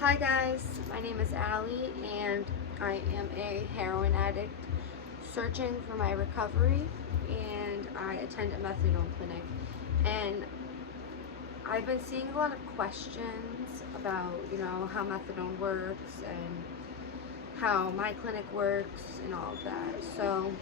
Hi guys, my name is Allie and I am a heroin addict searching for my recovery, and I attend a methadone clinic. And I've been seeing a lot of questions about, how methadone works and how my clinic works and all of that. So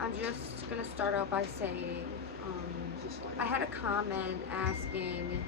I'm just going to start out by saying I had a comment asking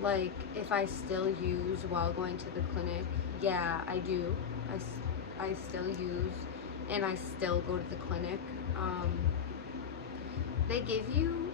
like if I still use while going to the clinic. Yeah, I do. I still use and I still go to the clinic. They give you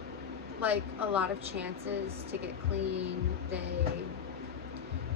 like a lot of chances to get clean. They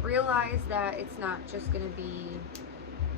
realize that it's not just going to be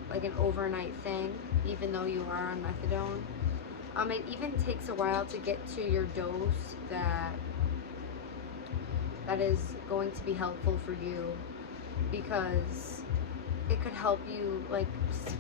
like an overnight thing, even though you are on methadone. It even takes a while to get to your dose that is going to be helpful for you, because it could help you like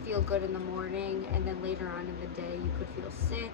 feel good in the morning, and then later on in the day you could feel sick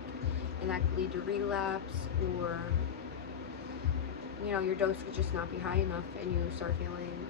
and that could lead to relapse, or your dose could just not be high enough and you start feeling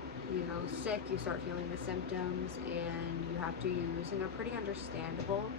sick, you start feeling the symptoms and you have to use, and they're pretty understandable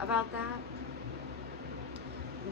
about that.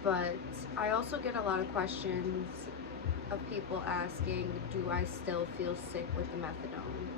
But I also get a lot of questions of people asking, do I still feel sick with the methadone?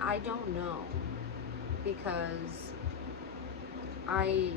I don't know, because I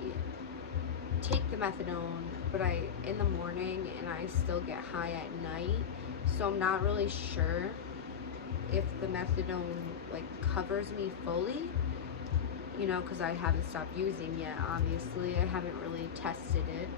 take the methadone, but I in the morning and I still get high at night. So I'm not really sure if the methadone like covers me fully, because I haven't stopped using yet. Obviously, I haven't really tested it.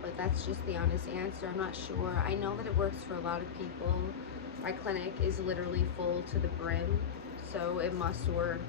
But that's just the honest answer. I'm not sure. I know that it works for a lot of people. My clinic is literally full to the brim, so it must work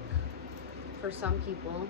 for some people.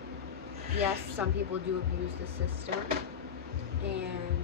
Yes, some people do abuse the system, and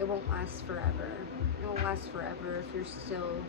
it won't last forever. It won't last forever if you're still,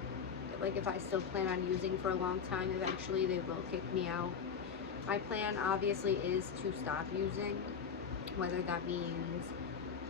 like, if I still plan on using for a long time, eventually they will kick me out. My plan obviously is to stop using, whether that means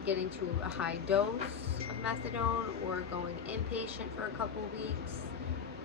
getting to a high dose of methadone or going inpatient for a couple weeks,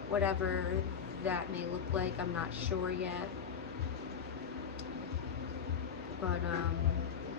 whatever that may look like. I'm not sure yet. But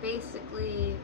basically,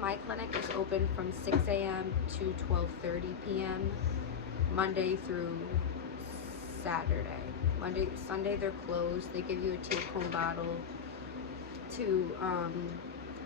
my clinic is open from 6 a.m. to 12:30 p.m. Monday through Saturday. Sunday they're closed. They give you a take-home bottle to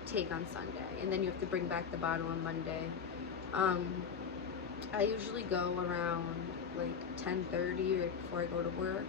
take on Sunday, and then you have to bring back the bottle on Monday. I usually go around like 10:30 right before I go to work.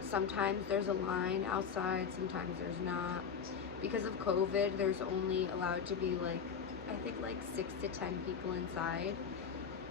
Sometimes there's a line outside, sometimes there's not. Because of COVID, there's only allowed to be like, I think like 6 to 10 people inside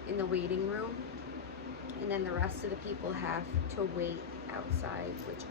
in the waiting room, and then the rest of the people have to wait outside, which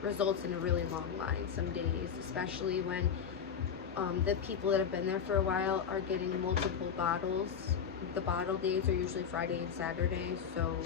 results in a really long line some days, especially when the people that have been there for a while are getting multiple bottles. The bottle days are usually Friday and Saturday, so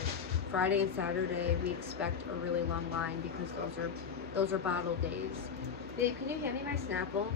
Friday and Saturday we expect a really long line, because those are bottle days. Babe, can you hand me my Snapple?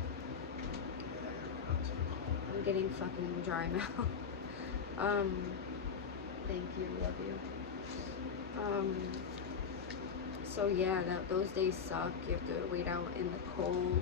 I'm getting fucking dry mouth. Thank you, love you. So yeah, those days suck. You have to wait out in the cold,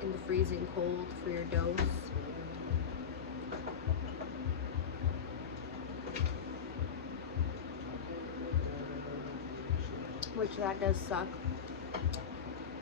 in the freezing cold for your dose. Which that does suck.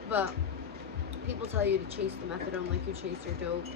But people tell you to chase the methadone like you chase your dope.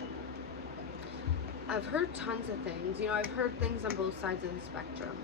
I've heard tons of things. I've heard things on both sides of the spectrum.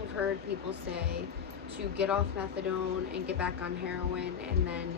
I've heard people say to get off methadone and get back on heroin, and then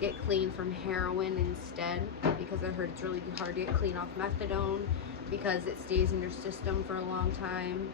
get clean from heroin instead, because I heard it's really hard to get clean off methadone because it stays in your system for a long time.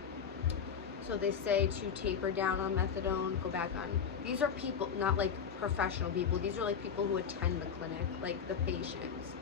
So they say to taper down on methadone, go back on. These are people, not like professional people. These are like people who attend the clinic, like the patients.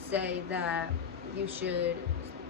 Say that you should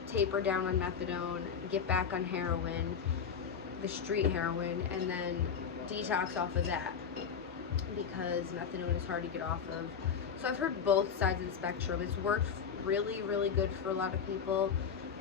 taper down on methadone, get back on heroin, the street heroin, and then detox off of that. because methadone is hard to get off of. So I've heard both sides of the spectrum. It's worked really, really good for a lot of people,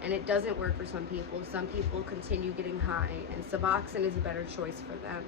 and it doesn't work for some people. Some people continue getting high, and Suboxone is a better choice for them.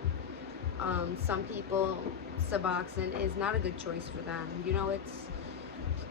Some people, Suboxone is not a good choice for them. You know,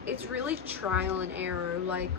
it's really trial and error. Like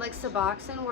Suboxone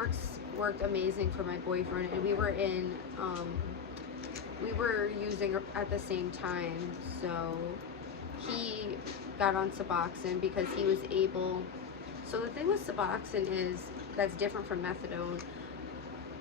worked amazing for my boyfriend, and we were using at the same time. So he got on Suboxone because he was able. So the thing with Suboxone is that's different from methadone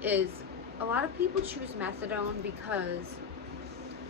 is a lot of people choose methadone because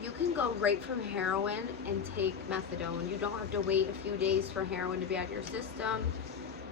you can go right from heroin and take methadone. You don't have to wait a few days for heroin to be out of your system.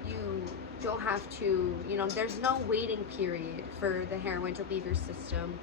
You don't have to, there's no waiting period for the heroin to leave your system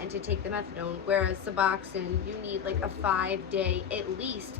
and to take the methadone. Whereas Suboxone, you need like a 5-day at least,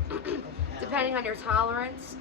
depending on your tolerance.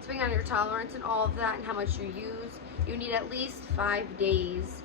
Depending on your tolerance and all of that and how much you use, you need at least 5 days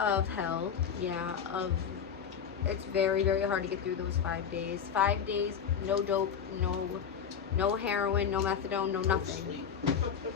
of hell. Yeah, it's very, very hard to get through those 5 days. 5 days, no dope, no heroin, no methadone, no nothing.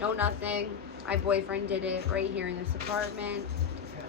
No nothing. My boyfriend did it right here in this apartment.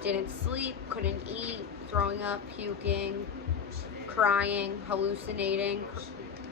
Didn't sleep, couldn't eat, throwing up, puking, crying, hallucinating,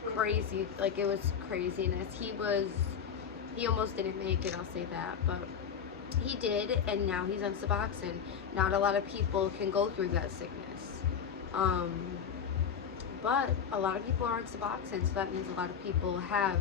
crazy. Like, it was craziness. He almost didn't make it, I'll say that, but he did, and now he's on Suboxone. Not a lot of people can go through that sickness. But a lot of people are on Suboxone, so that means a lot of people have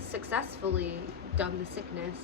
successfully done the sickness.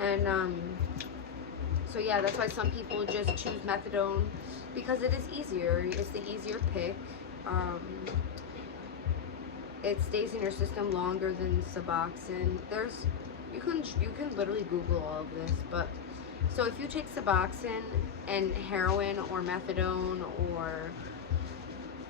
And so yeah, that's why some people just choose methadone because it is easier. It's the easier pick. It stays in your system longer than Suboxone. You can literally Google all of this, but so if you take Suboxone and heroin or methadone or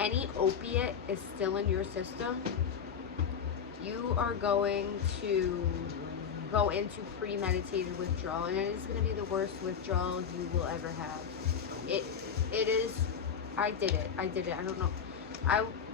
any opiate is still in your system, you are going to go into premeditated withdrawal, and it is going to be the worst withdrawal you will ever have. It is. I did it. I don't know.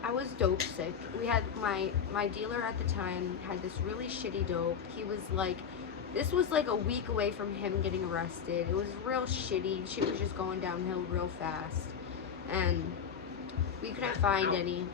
I was dope sick. We had my dealer at the time had this really shitty dope. He was like, this was like a week away from him getting arrested. It was real shitty. Shit was just going downhill real fast, and we couldn't find any.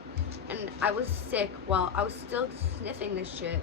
And I was sick while I was still sniffing this shit,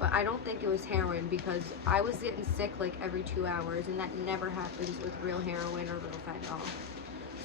but I don't think it was heroin because I was getting sick like every 2 hours, and that never happens with real heroin or real fentanyl.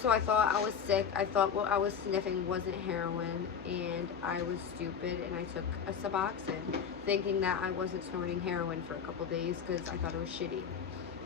So I thought I was sick. I thought what I was sniffing wasn't heroin, and I was stupid, and I took a Suboxone, thinking that I wasn't snorting heroin for a couple days because I thought it was shitty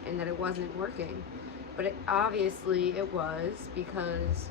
and that it wasn't working. But obviously it was, because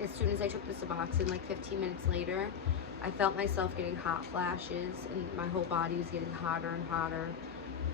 as soon as I took the Suboxone, like 15 minutes later, I felt myself getting hot flashes, and my whole body was getting hotter and hotter,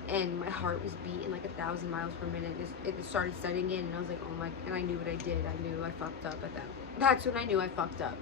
and my heart was beating like 1,000 miles per minute. It started setting in, and I was like, oh my, and I knew what I did. I knew I fucked up at that. That's when I knew I fucked up.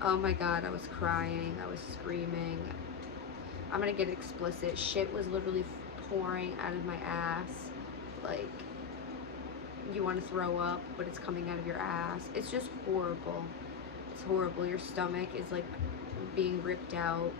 Oh my God, I was crying, I was screaming. I'm gonna get explicit. Shit was literally pouring out of my ass. Like, you want to throw up, but it's coming out of your ass. It's just horrible. It's horrible. Your stomach is like being ripped out.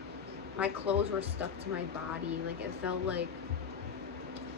My clothes were stuck to my body. Like, it felt like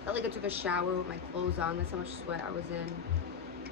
I took a shower with my clothes on. That's how much sweat I was in.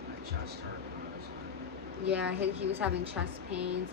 My chest hurt when I was Yeah, he was having chest pains.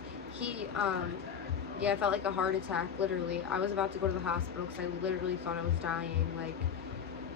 Yeah, I felt like a heart attack, literally. I was about to go to the hospital because I literally thought I was dying. Like,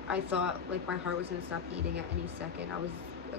I thought like my heart was gonna stop beating at any second. I was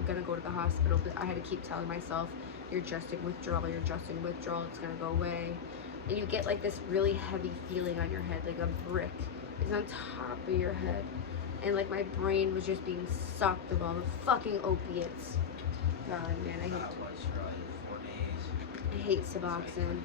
gonna go to the hospital, but I had to keep telling myself, you're just in withdrawal, it's gonna go away. And you get like this really heavy feeling on your head, like a brick is on top of your head. And like my brain was just being sucked of all the fucking opiates. God, man, I hate Suboxone.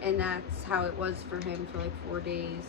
And that's how it was for him for like 4 days.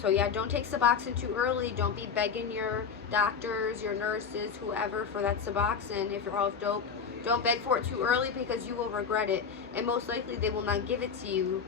So yeah, don't take Suboxone too early. Don't be begging your doctors, your nurses, whoever for that Suboxone if you're off dope. Don't beg for it too early because you will regret it. And most likely they will not give it to you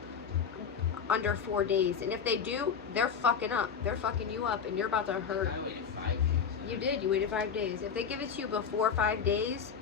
under 4 days. And if they do, they're fucking up. They're fucking you up and you're about to hurt. I waited 5 days. You did. You waited 5 days. If they give it to you before 5 days,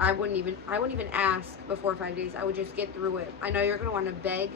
I wouldn't even ask before 5 days. I would just get through it. I know you're gonna want to beg,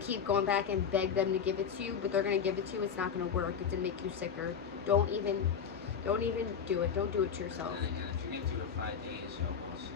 keep going back and beg them to give it to you, but they're gonna give it to you. It's not gonna work. It's gonna make you sicker. Don't even do it. Don't do it to yourself. And again, if you're gonna do it 5 days, you almost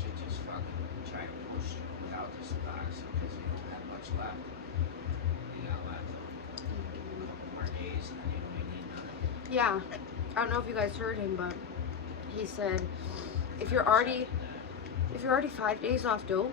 should just fucking try to push without the Suboxone because you don't have much left. You got left a couple more days and then you don't even need none. Yeah, I don't know if you guys heard him, but he said if you're already 5 days off dope,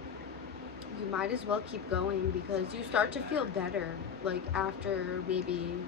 you might as well keep going because you start to feel better. Like after maybe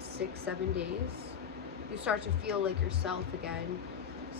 6-7 days, you start to feel like yourself again.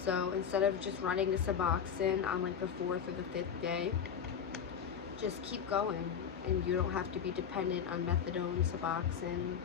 So instead of just running to Suboxone on like the 4th or the 5th day, just keep going, and you don't have to be dependent on methadone, Suboxone.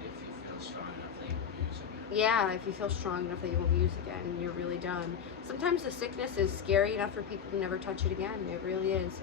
If you feel strong enough that you will use it. Yeah, if you feel strong enough that you won't use again, you're really done. Sometimes the sickness is scary enough for people to never touch it again. It really is.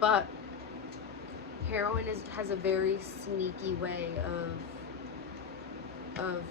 But heroin has a very sneaky way of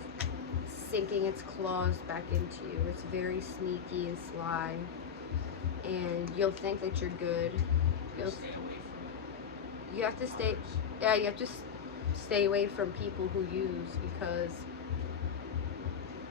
sinking its claws back into you. It's very sneaky and sly, and you'll think that you're good. Stay away from it. You have to stay. Yeah, you have to stay away from people who use because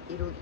you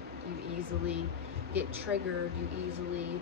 easily get triggered. You easily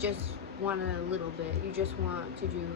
just want a little bit. You just want to do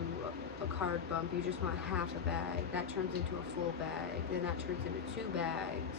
a card bump. You just want half a bag. That turns into a full bag. Then that turns into 2 bags.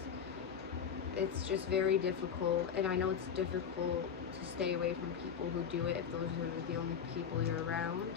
It's just very difficult, and I know it's difficult to stay away from people who do it if those are the only people you're around.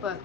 But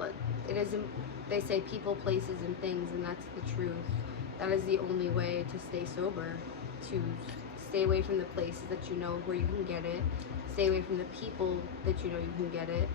it isn't. They say people, places, and things, and that's the truth. That is the only way to stay sober. To stay away from the places that you know where you can get it. Stay away from the people that you know you can get it,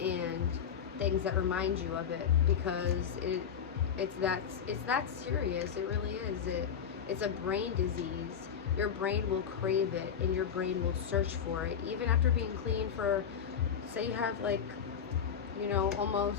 and things that remind you of it, because it's that serious. It really is. It's a brain disease. Your brain will crave it, and your brain will search for it, even after being clean for, say, you have almost.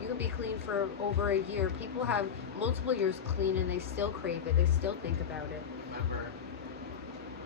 You can be clean for over a year. People have multiple years clean and they still crave it. They still think about it. Remember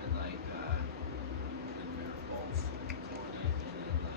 when when we were both doing it and then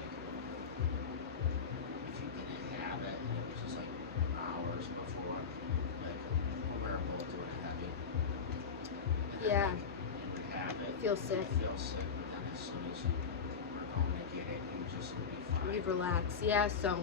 if you didn't have it and it was just like hours before, when we were both doing it heavy. And then, Yeah. you would have it. Feel sick. You feel sick, but then as soon as you were going to get it, you just would be fine. You relax. Yeah, so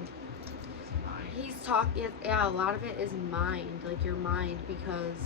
he's talking, yeah, a lot of it is mind, like your mind, because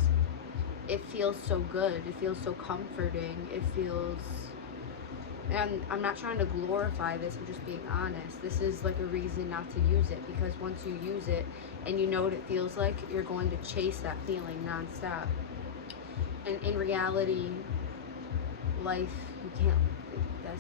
it feels so good. It feels so comforting. It feels, and I'm not trying to glorify this, I'm just being honest. This is like a reason not to use it, because once you use it and you know what it feels like, you're going to chase that feeling nonstop. And in reality, life, you can't,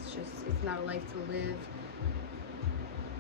it's not a life to live.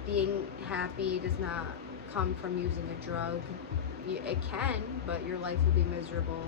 Being happy does not come from using a drug. It can, but your life will be miserable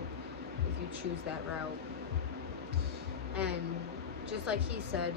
if you choose that route. And just like he said,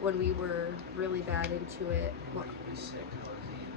when we were really bad into it, When you'd be sick, I was eating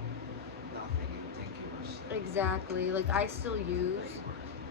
nothing, you'd think you were sick. exactly, like I still use,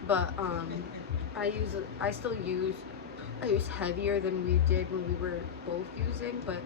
but I still use heavier than we did when we were both using, but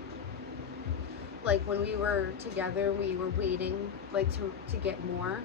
like when we were together, we were waiting like to get more.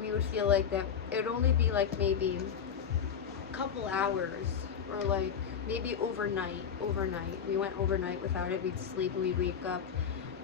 We would feel like that it would only be like maybe a couple hours, or like maybe overnight. We went overnight without it. We'd sleep and we'd wake up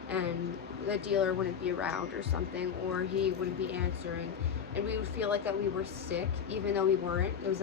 and the dealer wouldn't be around or something, or he wouldn't be answering, and we would feel like that we were sick even though we weren't. It's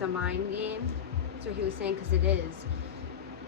a mind game. That's what he was saying, because it is.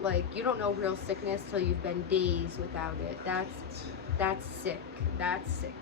Like, you don't know real sickness till you've been days without it. That's sick. That's sick.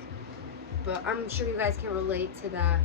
But I'm sure you guys can relate to that.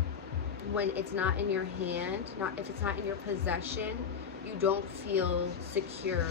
When it's not in your hand, if it's not in your possession, you don't feel secure.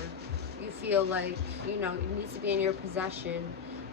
You feel like, it needs to be in your possession.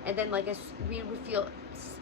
And then we would feel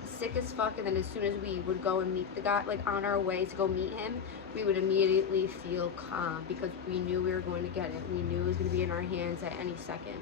sick as fuck, and then as soon as we would go and meet the guy, like on our way to go meet him, we would immediately feel calm because we knew we were going to get it. We knew it was going to be in our hands at any second.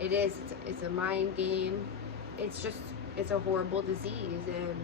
It's a mind game. It's a horrible disease, and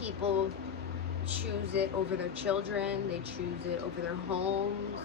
people choose it over their children. They choose it over their homes.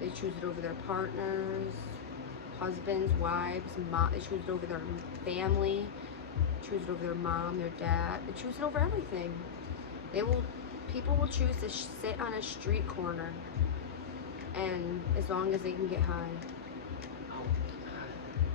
They choose it over their partners, husbands, wives, they choose it over their family, choose it over their mom, their dad. They choose it over everything. People will choose to sit on a street corner, and as long as they can get high.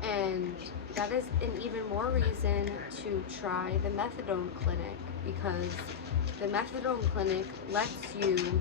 And that is an even more reason to try the methadone clinic, because the methadone clinic lets you,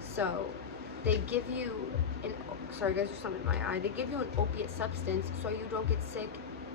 so they give you sorry guys, there's something in my eye. They give you an opiate substance so you don't get sick,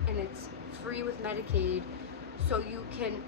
and it's free with Medicaid, so you can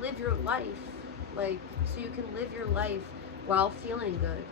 live your life, so you can live your life while feeling good.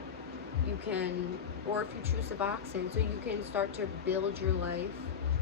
You can, or if you choose Suboxone, so you can start to build your life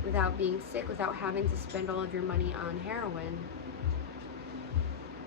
without being sick, without having to spend all of your money on heroin.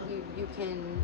You can,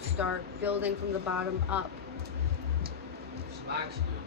start building from the bottom up. Suboxone,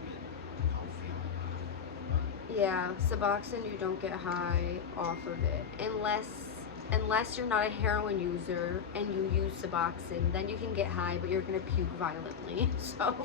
Yeah, Suboxone, you don't get high off of it unless you're not a heroin user and you use Suboxone. Then you can get high, but you're gonna puke violently. So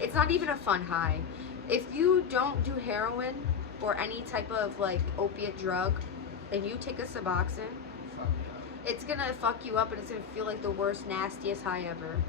it's not even a fun high. If you don't do heroin or any type of opiate drug, and you take a Suboxone, it's gonna fuck you up, and it's gonna feel like the worst, nastiest high ever.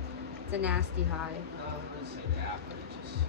It's a nasty high. No, I wouldn't say that, but it just,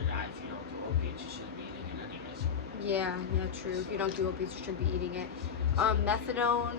if you don't do opiates, you shouldn't be eating it anyways. Yeah, true. If you don't do opiates, you shouldn't be eating it. Methadone,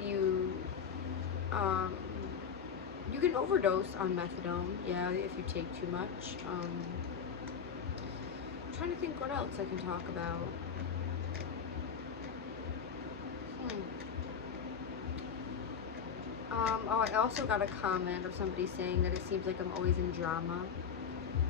you can overdose on methadone, yeah, if you take too much. I'm trying to think what else I can talk about. I also got a comment of somebody saying that it seems like I'm always in drama.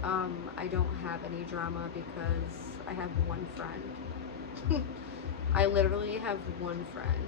I don't have any drama because I have one friend. I literally have one friend.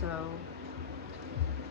So,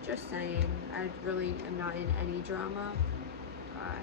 just saying, I really am not in any drama. I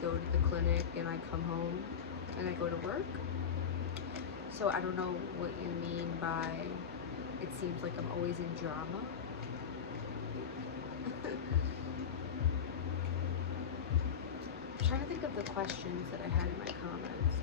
go to the clinic and I come home and I go to work. So I don't know what you mean by it seems like I'm always in drama. I'm trying to think of the questions that I had in my comments.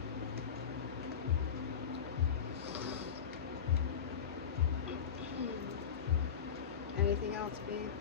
Anything else, babe?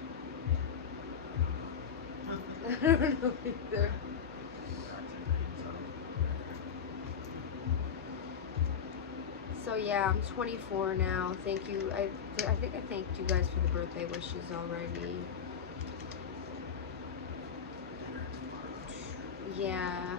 I don't know either. So yeah, I'm 24 now. Thank you. I think I thanked you guys for the birthday wishes already. Yeah.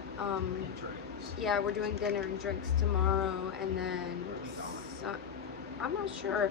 Yeah, we're doing dinner and drinks tomorrow, and then I'm not sure.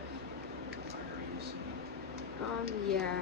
Yeah.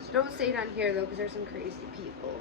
So don't say it on here though, because there's some crazy people.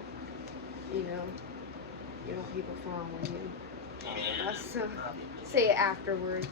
You don't want people following you. So say it afterwards.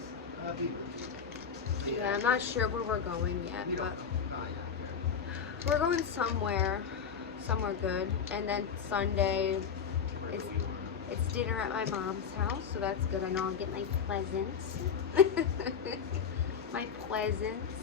Yeah, I'm not sure where we're going yet, but we're going somewhere good. And then Sunday it's dinner at my mom's house, so that's good. I know I'll get my presents. My presents.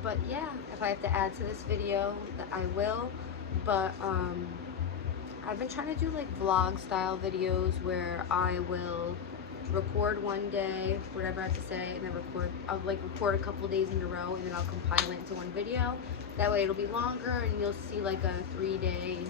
But yeah, if I have to add to this video, I will. But I've been trying to do vlog style videos where I will record one day, whatever I have to say, and then I'll record a couple days in a row, and then I'll compile it into one video. That way it'll be longer, and you'll see a 3 day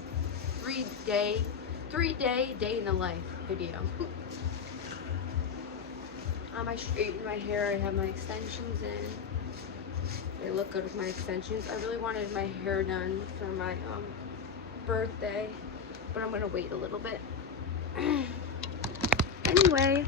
day in the life video. I straightened my hair. I have my extensions in. They look good with my extensions. I really wanted my hair done for my birthday, but I'm gonna wait a little bit. Anyway,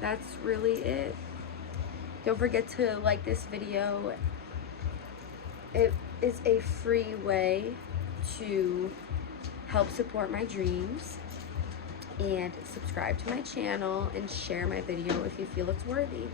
that's really it. Don't forget to like this video. It is a free way to help support my dreams, and subscribe to my channel and share my video if you feel it's worthy.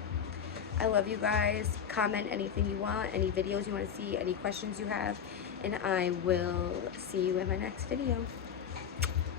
I love you guys. Comment anything you want, any videos you want to see, any questions you have, and I will see you in my next video.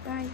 Bye.